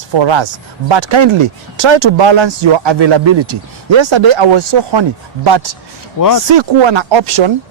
for us, but kindly try to balance your availability. Yesterday I was so horny, but sikuwa na option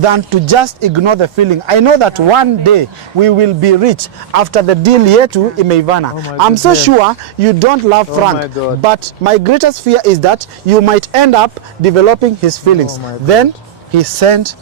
than to just ignore the feeling. I know that one day we will be rich after the deal yetu imeivana. I'm so sure you don't love Frank, but my greatest fear is that you might end up developing his feelings. Then he sent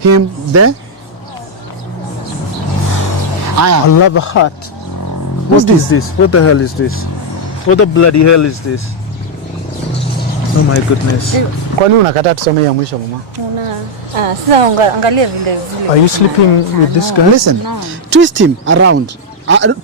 him there. I love a heart. What is this? What the hell is this? What the bloody hell is this? Oh my goodness. Kwani unakataa tusome ya mwisho mama? Angalia vile vile. Are you sleeping with this guy? Listen, twist him around.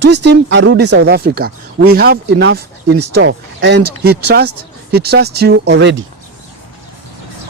Twist him Arudi, South Africa. We have enough in store, and he trusts you already.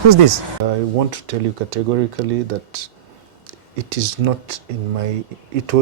Who's this? I want to tell you categorically that it is not in my. It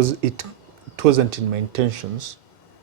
wasn't in my intentions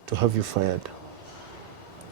to have you fired.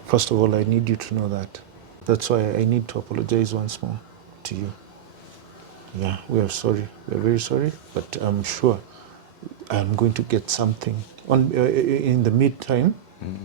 First of all, I need you to know that. That's why I need to apologize once more to you. Yeah, we are sorry. We are very sorry, but I'm sure I'm going to get something on in the meantime,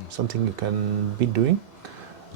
something you can be doing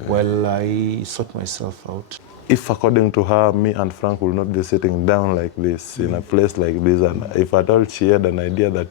while I sort myself out. If according to her, me and Frank will not be sitting down like this, in a place like this, and if at all she had an idea that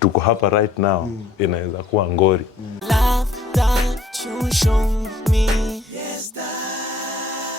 tuko hapa right now, inaweza kuwa ngori. Love that you show me, yes, that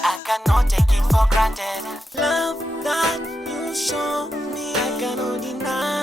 I cannot take it for granted. Love that you show me, I cannot deny.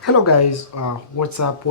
Hello guys, what's up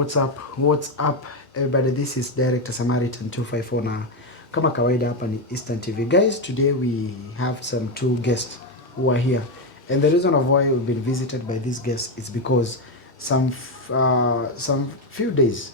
everybody? This is Director Samaritan 254 na kama kawaida hapa ni Eastern TV. Guys, today we have some two guests who are here, and the reason of why we've been visited by these guests is because some few days,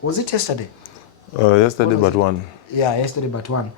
was it yesterday? Yesterday but one. Yeah, yesterday but one.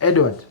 Edward,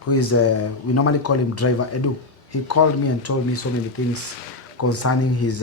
who is we normally call him Driver Edu, he called me and told me so many things concerning his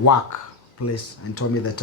work place, and told me that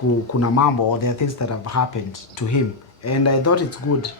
kuna mambo, or there are things that have happened to him, and I thought it's good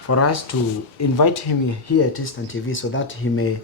for us to invite him here at Eastern TV so that he may,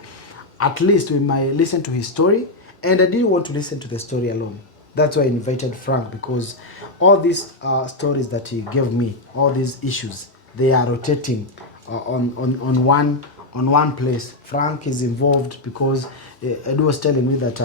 at least we might listen to his story. And I didn't want to listen to the story alone. That's why I invited Frank, because all these stories that he gave me, all these issues, they are rotating on one place. Frank is involved because Edu was telling me that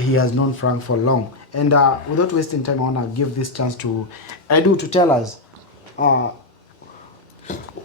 he has known Frank for long. And without wasting time, I want to give this chance to Edu to tell us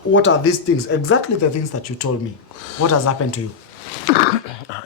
what are these things, exactly the things that you told me. What has happened to you?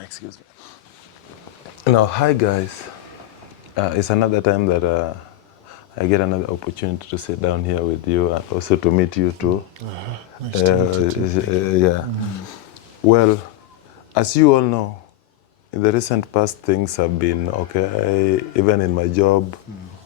Excuse me. Now, hi guys. It's another time that I get another opportunity to sit down here with you and also to meet you too. Nice to meet you too. Yeah. Well, as you all know, in the recent past things have been okay, even in my job,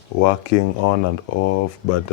working on and off, but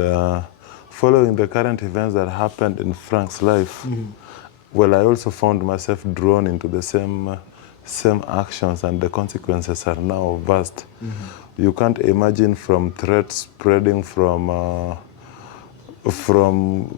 following the current events that happened in Frank's life, well, I also found myself drawn into the same actions, and the consequences are now vast. You can't imagine, from threats spreading from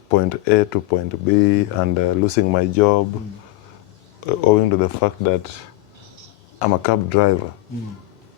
point A to point B, and losing my job, owing to the fact that I'm a cab driver.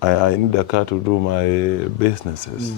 I need a car to do my businesses.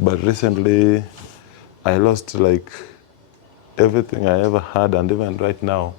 But recently, I lost like everything I ever had, and even right now,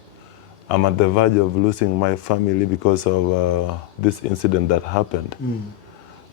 I'm at the verge of losing my family because of this incident that happened.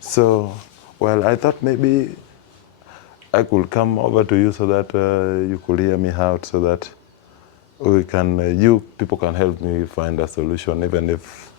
So, well, I thought maybe I could come over to you so that you could hear me out, so that we can, you people can help me find a solution, even if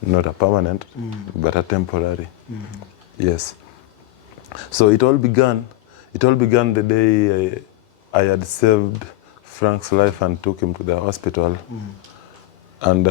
not a permanent, but a temporary. Yes. So it all began the day I had saved Frank's life and took him to the hospital. And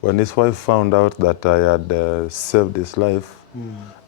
when his wife found out that I had saved his life,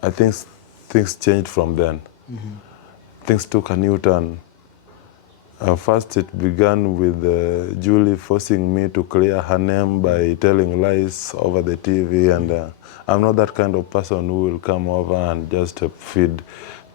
I think things changed from then. Things took a new turn. First, it began with Julie forcing me to clear her name by telling lies over the TV, and I'm not that kind of person who will come over and just feed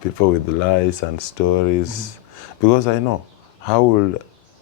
people with lies and stories, because I know how will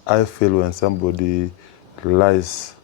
I feel when somebody lies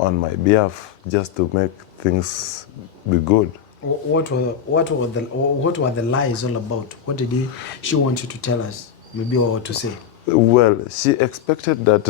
on my behalf just to make things be good. What were the lies all about? What did she want you to tell us, maybe, or to say? Well, she expected that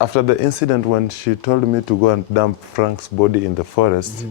after the incident when she told me to go and dump Frank's body in the forest,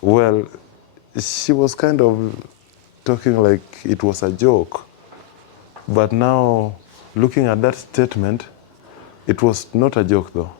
well, she was kind of talking like it was a joke. But now, looking at that statement, it was not a joke though.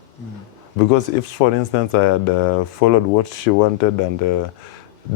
Because if, for instance, I had followed what she wanted and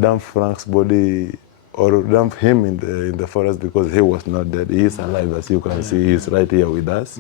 dump Frank's body or dump him in the forest, because he was not dead, he is alive, as you can see, he's right here with us.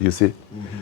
You see?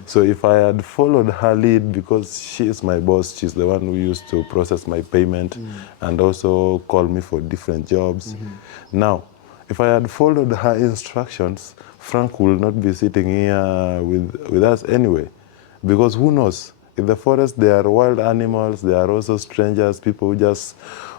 So if I had followed her lead, because she is my boss, she's the one who used to process my payment and also call me for different jobs. Now, if I had followed her instructions, Frank will not be sitting here with us anyway. Because who knows? In the forest, there are wild animals, there are also strangers, people who just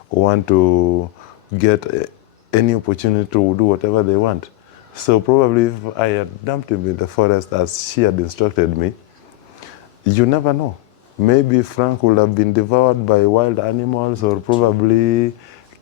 want to get any opportunity to do whatever they want. So probably if I had dumped him in the forest as she had instructed me, you never know. Maybe Frank would have been devoured by wild animals or probably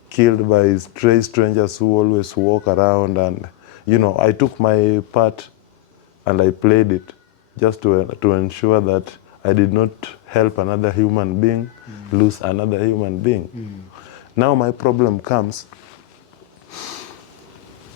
killed by stray strangers who always walk around. And, you know, I took my part and I played it just to ensure that I did not help another human being lose another human being. Now my problem comes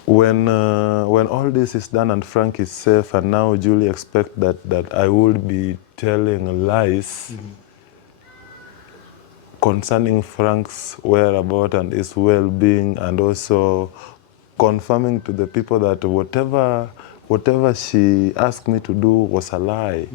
when all this is done and Frank is safe, and now Julie expects that I would be telling lies concerning Frank's whereabouts and his well-being, and also confirming to the people that whatever she asked me to do was a lie.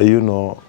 You know,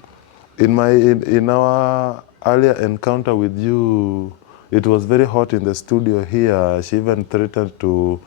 in our earlier encounter with you, it was very hot in the studio here. She even threatened to,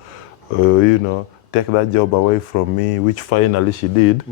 you know, take that job away from me, which finally she did.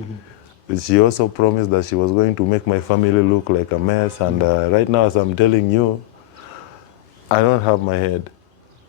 She also promised that she was going to make my family look like a mess. And right now, as I'm telling you, I don't have my head.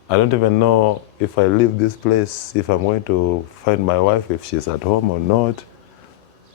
I don't even know if I leave this place, if I'm going to find my wife, if she's at home or not,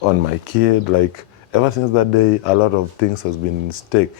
on my kid. Like, ever since that day, a lot of things has been stake.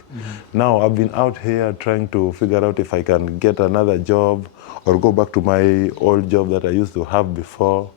Now, I've been out here trying to figure out if I can get another job or go back to my old job that I used to have before.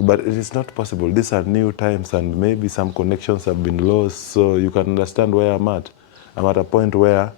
But it is not possible. These are new times and maybe some connections have been lost. So you can understand where I'm at. I'm at a point where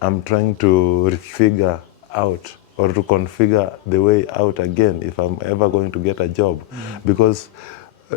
I'm trying to figure out or to configure the way out again if I'm ever going to get a job. Because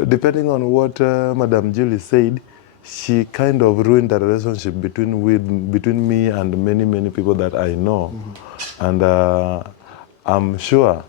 depending on what Madam Julie said, she kind of ruined the relationship between me and many people that I know. And I'm sure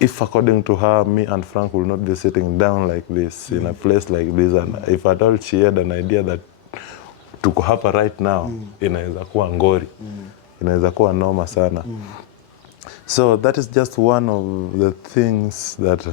if, according to her, me and Frank will not be sitting down like this, in a place like this, and if at all she had an idea that tuko hapa right now, inaweza kuwa ngori, inaweza kuwa noma sana. So that is just one of the things that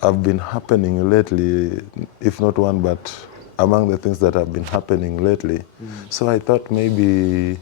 have been happening lately, if not one, but among the things that have been happening lately. So I thought maybe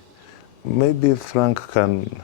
Frank can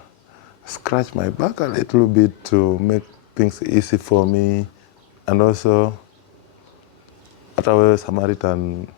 scratch my back a little bit to make things easy for me, and also at our Samaritan,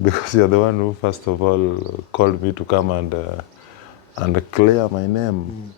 because you're the one who first of all called me to come and clear my name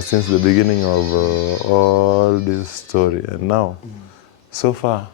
since the beginning of all this story. And now, so far,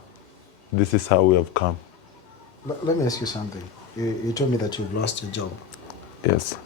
this is how we have come. Let me ask you something. You told me that you've lost your job. Yes.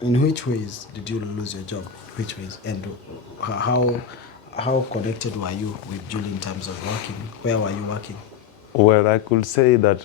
In which ways did you lose your job? Which ways? And how connected were you with Julie in terms of working? Where were you working? Well, I could say that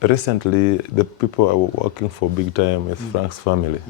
recently the people I was working for big time is Frank's family.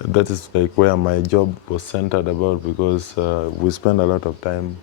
That is like where my job was centered about, because we spend a lot of time,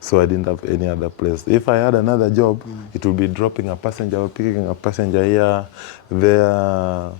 so I didn't have any other place. If I had another job, it would be dropping a passenger or picking a passenger here, there,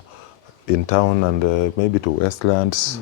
in town, and maybe to Westlands,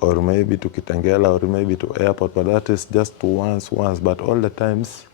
or maybe to Kitangela, or maybe to airport. But that is just once. But all the times,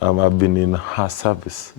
I've been in her service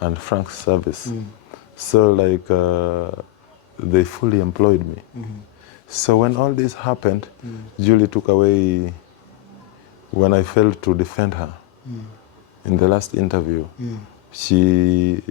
and Frank's service. So like they fully employed me. So when all this happened, Julie took away when I failed to defend her in the last interview. the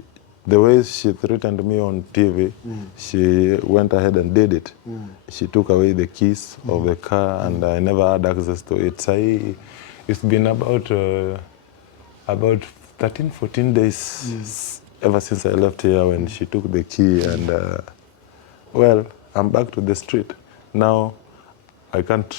way she threatened me on TV, she went ahead and did it. She took away the keys of the car, and I never had access to it. It's been about 13, 14 days ever since I left here when she took the key, and well, I'm back to the street. Now I can't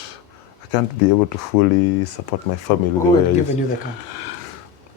be able to fully support my family the Who way I had used. given you the car?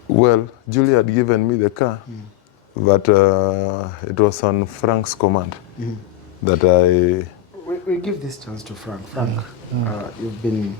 Well, Julie had given me the car, but it was on Frank's command that We give this chance to Frank. Frank, you've been.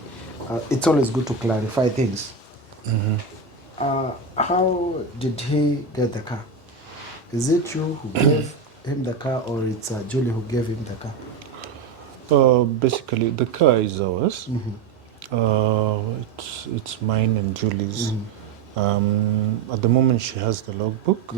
It's always good to clarify things. How did he get the car? Is it you who gave him the car, or it's Julie who gave him the car? Basically, the car is ours. It's mine and Julie's. At the moment, she has the logbook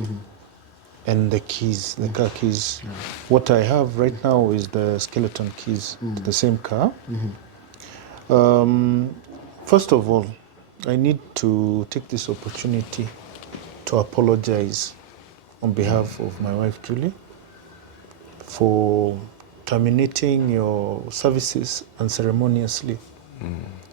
and the keys, the car keys. What I have right now is the skeleton keys to the same car. First of all, I need to take this opportunity to apologize on behalf of my wife, Julie, for terminating your services unceremoniously.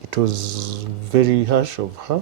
It was very harsh of her,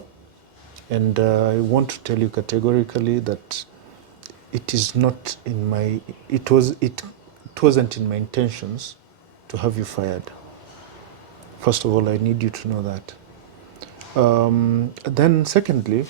and I want to tell you categorically that it wasn't in my intentions to have you fired. First of all, I need you to know that. Then secondly,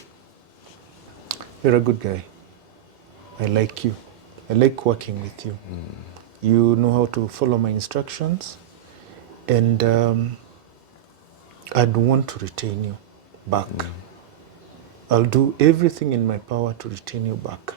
you're a good guy. I like you. I like working with you. You know how to follow my instructions, and I'd want to retain you back. I'll do everything in my power to retain you back.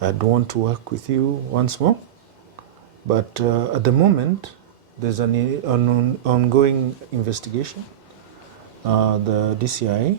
I'd want to work with you once more, but at the moment, there's an ongoing investigation. The DCI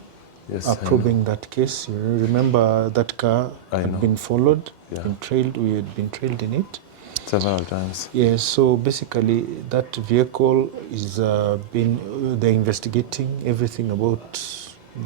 are probing that case. You remember that car had been followed, been trailed. We had been trailed in it several times. Yes. So basically, that vehicle is they're investigating everything about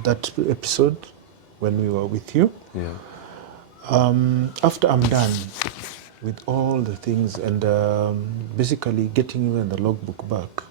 that episode when we were with you. Yeah. After I'm done with all the things and basically getting even the logbook back,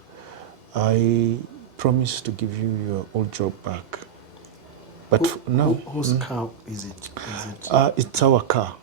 I promise to give you your old job back. But now, whose car is it? it's our car.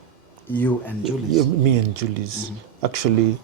You and Julie's? Me and Julie's. Actually,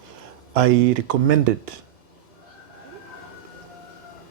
I recommended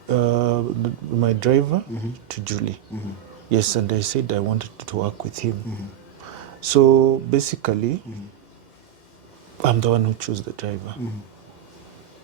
my driver to Julie. Yes, and I said I wanted to work with him. So basically, I'm the one who chose the driver.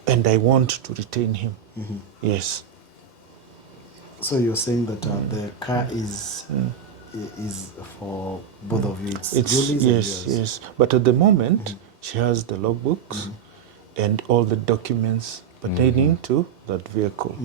And I want to retain him. Yes. So you're saying that the car is for both of you? It's Julie's and yours? Yes. But at the moment, she has the logbooks and all the documents pertaining to that vehicle.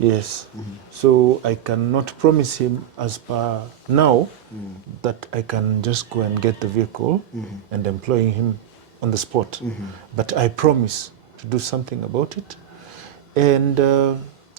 Yes. So I cannot promise him as per now that I can just go and get the vehicle and employ him on the spot. But I promise to do something about it. And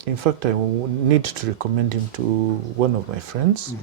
in fact, I need to recommend him to one of my friends.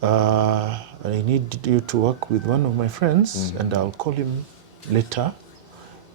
I need you to work with one of my friends, and I'll call him later,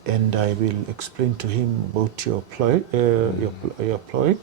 and I will explain to him about your ploy, your ploy.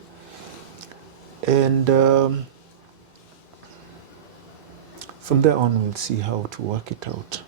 And from there on, we'll see how to work it out.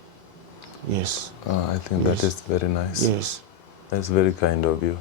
Yes. I think that is very nice. Yes. That's very kind of you.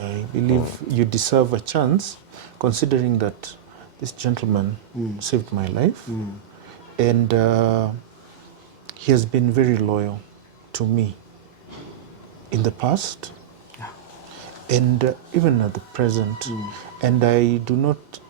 I believe you deserve a chance, considering that this gentleman saved my life, and he has been very loyal to me in the past, and even at the present. And I do not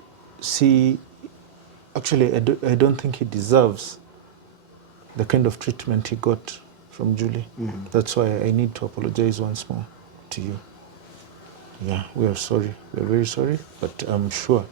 see, actually, I don't think he deserves the kind of treatment he got from Julie. That's why I need to apologize once more to you. Yeah, we are sorry. We are very sorry, but I'm sure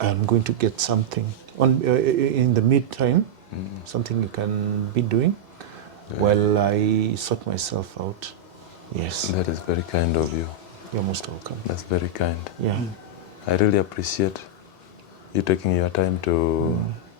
I'm going to get something on in the meantime, something you can be doing while I sort myself out. Yes. That is very kind of you. You're most welcome. That's very kind. Yeah. I really appreciate you taking your time to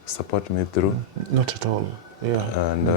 support me through. Not at all. Yeah. And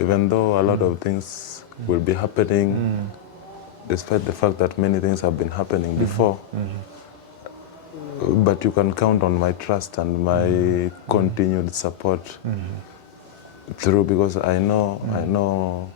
even though a lot of things will be happening, despite the fact that many things have been happening before, but you can count on my trust and my continued support through, because I know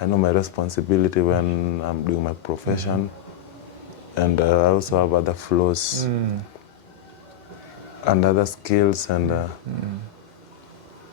my responsibility when I'm doing my profession, and I also have other flaws and other skills, and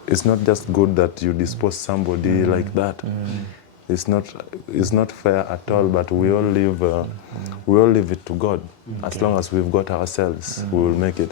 it's not just good that you dispose somebody like that. It's not fair at all. But we all leave it to God. As long as we've got ourselves, we will make it.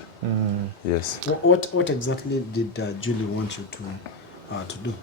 Yes. What exactly did Julie want you to do?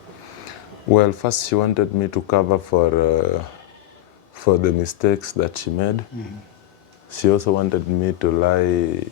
Well, first she wanted me to cover for the mistakes that she made. She also wanted me to lie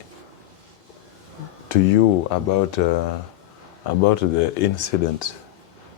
to you about the incident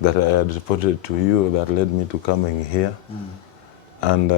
that I had reported to you that led me to coming here. And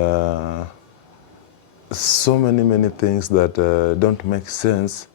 so many things that don't make sense,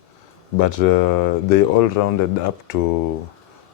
but they all rounded up to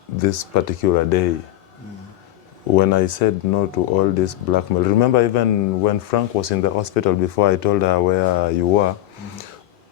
this particular day. When I said no to all this blackmail. Remember, even when Frank was in the hospital, before I told her where you were,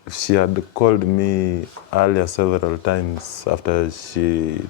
she had called me earlier several times after the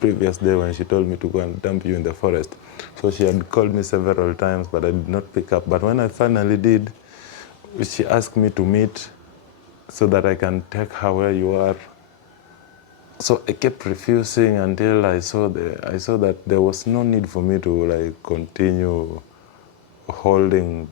previous day when she told me to go and dump you in the forest. So she had called me several times, but I did not pick up. But when I finally did, she asked me to meet so that I can take her where you are. So I kept refusing until I saw that there was no need for me to continue holding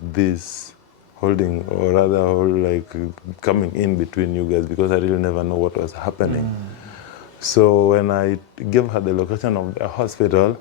coming in between you guys, because I really never know what was happening. So when I gave her the location of the hospital,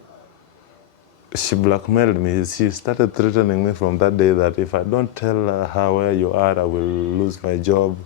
she blackmailed me. She started threatening me from that day that if I don't tell her where you are, I will lose my job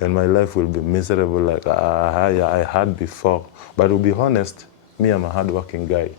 and my life will be miserable like I had before. But to be honest, me, I'm a hardworking guy.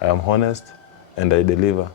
I am honest and I deliver.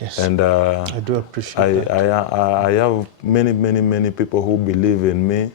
Yes. And I do appreciate that. I have many people who believe in me,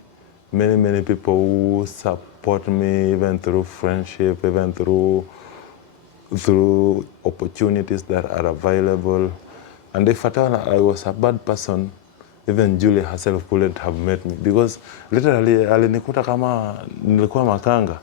many people who support me, even through friendship, even through opportunities that are available. And if at all I was a bad person, even Julie herself couldn't have met me, because literally alinikuta kama nilikuwa makanga.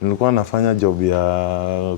Nilikuwa nafanya job ya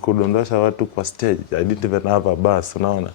kudondosha watu kwa stage. I didn't even have a bus, unaona.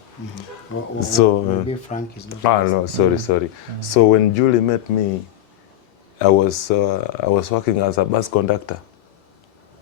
So maybe Frank is not. no, sorry. So when Julie met me, I was working as a bus conductor.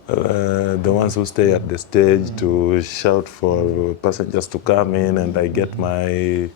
The ones who stay at the stage to shout for passengers to come in, and I get my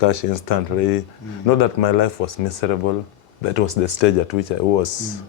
cash instantly. Not that my life was miserable. That was the stage at which I was.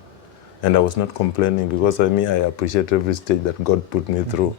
And I was not complaining, because I appreciate every stage that God put me through.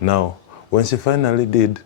Now, when she finally did,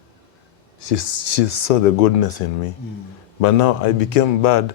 she saw the goodness in me. But now I became bad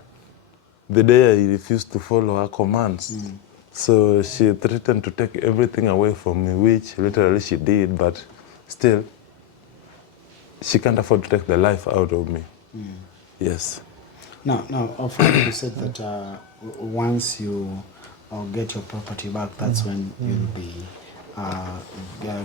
the day I refused to follow her commands. So she threatened to take everything away from me, which literally she did, but still, she can't afford to take the life out of me. Yes. Now, finally you said that once you get your property back, that's when you'll be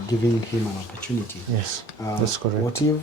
giving him an opportunity. Yes, that's correct. What if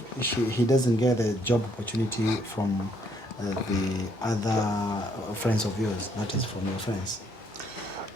he doesn't get the job opportunity from the other friends of yours, that is from your friends?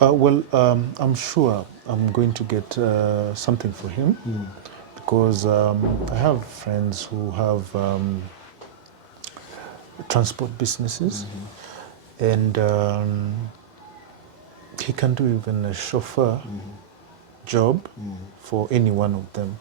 I'm sure I'm going to get something for him, because I have friends who have transport businesses, and he can do even a chauffeur job for any one of them.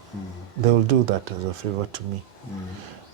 They will do that as a favor to me.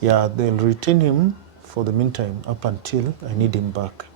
Yeah, they'll retain him for the meantime up until I need him back.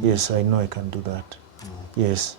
Yes, I know I can do that. Yes.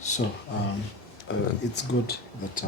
So it's good that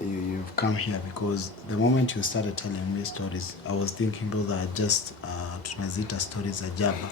you've come here, because the moment you started telling me stories, I was thinking those are just tunazita stories za jaba.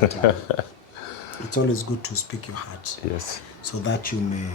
But it's always good to speak your heart. Yes. So that you may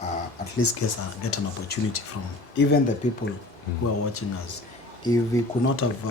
at least get an opportunity from even the people who are watching us. If we could not have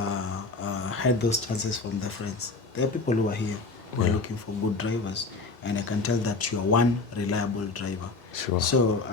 had those chances from their friends, there are people who are here who are looking for good drivers. and I can tell that you are one reliable driver. Sure. So,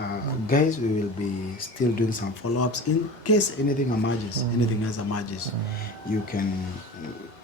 guys, we will be still doing some follow-ups in case anything emerges, anything else emerges. You can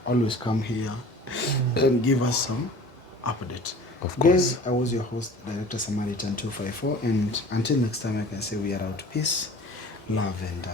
always come here and give us some update. Of course. Guys, I was your host, Director Samaritan 254, and until next time, I can say we are out. Peace, love, and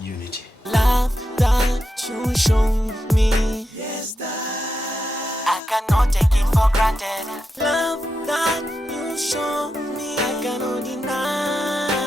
unity. Love that you show me, yes, that I cannot take it for granted. Love that you show me, I cannot deny.